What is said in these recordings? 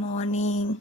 Morning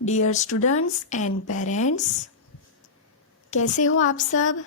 dear students and parents. कैसे हो आप सब?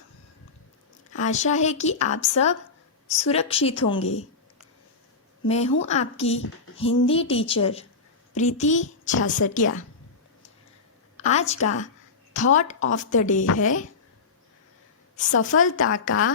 आशा है कि आप सब सुरक्षित होंगे। मैं हूँ आपकी हिंदी टीचर प्रीति छासटिया। आज का थॉट ऑफ द डे है, सफलता का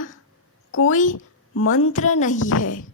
कोई मंत्र नहीं है,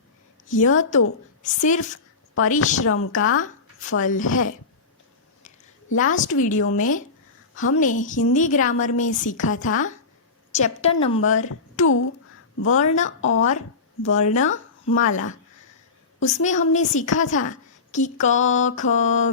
यह तो सिर्फ परिश्रम का फल है। लास्ट वीडियो में हमने हिंदी ग्रामर में सीखा था चैप्टर नंबर 2 वर्ण और वर्णमाला। उसमें हमने सीखा था कि क ख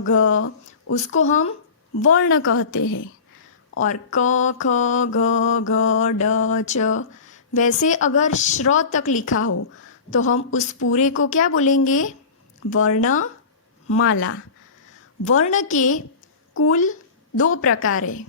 ग उसको हम वर्ण कहते हैं और क ख ग घ ड च वैसे अगर श्र तक लिखा हो तो हम उस पूरे को क्या बोलेंगे? वर्णमाला। वर्ण के कुल 2 प्रकार है,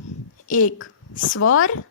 एक स्वर,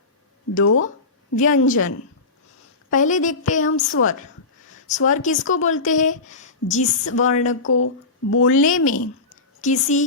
2 व्यंजन। पहले देखते हैं हम स्वर। स्वर किसको बोलते हैं? जिस वर्ण को बोलने में किसी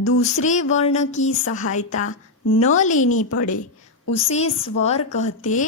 दूसरे वर्ण की सहायता न लेनी पड़े उसे स्वर कहते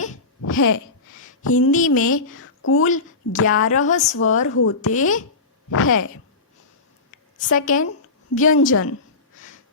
हैं। हिंदी में कुल 11 स्वर होते हैं। सेकंड, व्यंजन।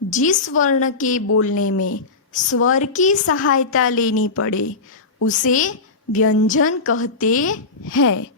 जिस वर्ण के बोलने में स्वर की सहायता लेनी पड़े उसे व्यंजन कहते हैं।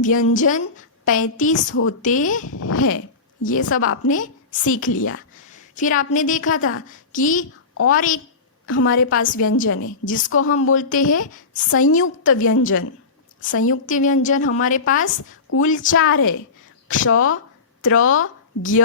व्यंजन 35 होते हैं। ये सब आपने सीख लिया। फिर आपने देखा था कि और एक हमारे पास व्यंजन है जिसको हम बोलते हैं संयुक्त व्यंजन। संयुक्त व्यंजन हमारे पास कुल 4 है, क्ष, त्र, ज्ञ,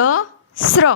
स्र।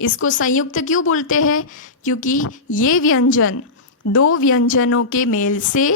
इसको संयुक्त क्यों बोलते हैं? क्योंकि ये व्यंजन 2 व्यंजनों के मेल से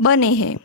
बने हैं।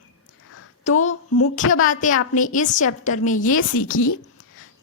तो मुख्य बातें आपने इस चैप्टर में ये सीखी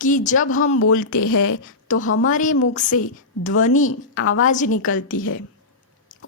कि जब हम बोलते हैं तो हमारे मुख से ध्वनि आवाज़ निकलती है,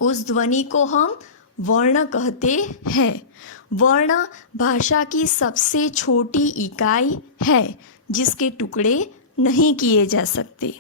उस ध्वनि को हम वर्ण कहते हैं। वर्ण भाषा की सबसे छोटी इकाई है जिसके टुकड़े नहीं किए जा सकते।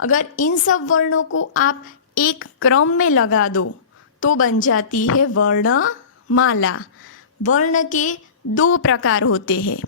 अगर इन सब वर्णों को आप एक क्रम में लगा दो तो बन जाती है वर्णमाला। वर्ण के 2 प्रकार होते हैं,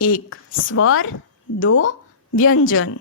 एक स्वर, 2 व्यंजन।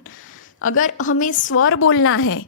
अगर हमें स्वर बोलना है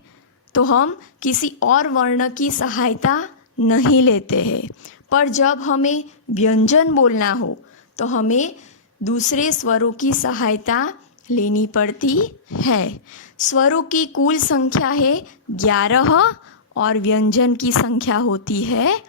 तो हम किसी और वर्ण की सहायता नहीं लेते हैं, पर जब हमें व्यंजन बोलना हो तो हमें दूसरे स्वरों की सहायता लेनी पड़ती है। स्वरों की कुल संख्या है 11 और व्यंजन की संख्या होती है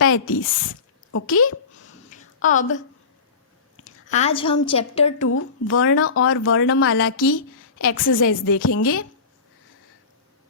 35। ओके, अब आज हम चैप्टर 2 वर्ण और वर्णमाला की एक्सरसाइज देखेंगे।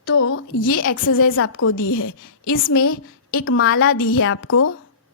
तो ये एक्सरसाइज आपको दी है, इसमें एक माला दी है आपको,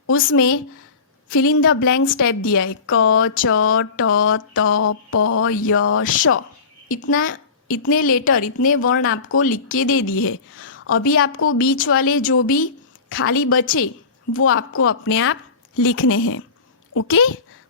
उसमें fill in the blank step दिया है, क, च, ट, त, प, य, श। इतने लेटर, इतने वर्ण आपको लिख के दे दी है। अभी आपको बीच वाले जो भी खाली बचे वो आपको अपने आप लिखने हैं। ओके,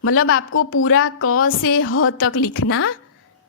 मतलब आपको पूरा क से ह तक लिखना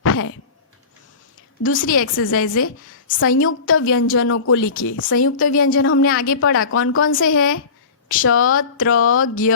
है। दूसरी एक्सरसाइज है संयुक्त व्यंजनों को लिखिए। संयुक्त व्यंजन हमने आगे पढ़ा, कौन कौन से है? क्ष, त्र, ज्ञ,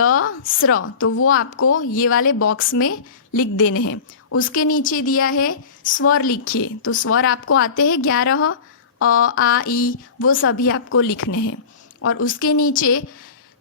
स्र। तो वो आपको ये वाले बॉक्स में लिख देने हैं। उसके नीचे दिया है स्वर लिखिए, तो स्वर आपको आते हैं 11, अ, आ, ई, वो सभी आपको लिखने हैं। और उसके नीचे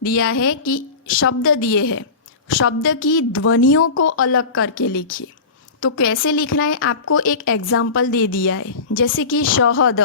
दिया है कि शब्द दिए हैं, शब्द की ध्वनियों को अलग करके लिखिए। तो कैसे लिखना है आपको एक एग्जाम्पल दे दिया है, जैसे कि शहद।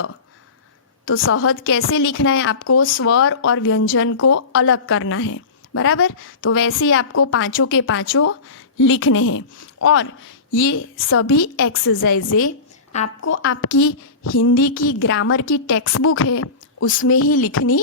तो शहद कैसे लिखना है आपको? स्वर और व्यंजन को अलग करना है, बराबर। तो वैसे ही आपको 5 के 5 लिखने हैं। और ये सभी एक्सरसाइजें आपको आपकी हिंदी की ग्रामर की टेक्स्ट बुक है उसमें ही लिखनी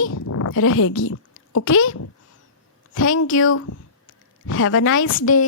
रहेगी। Okay, thank you, have a nice day.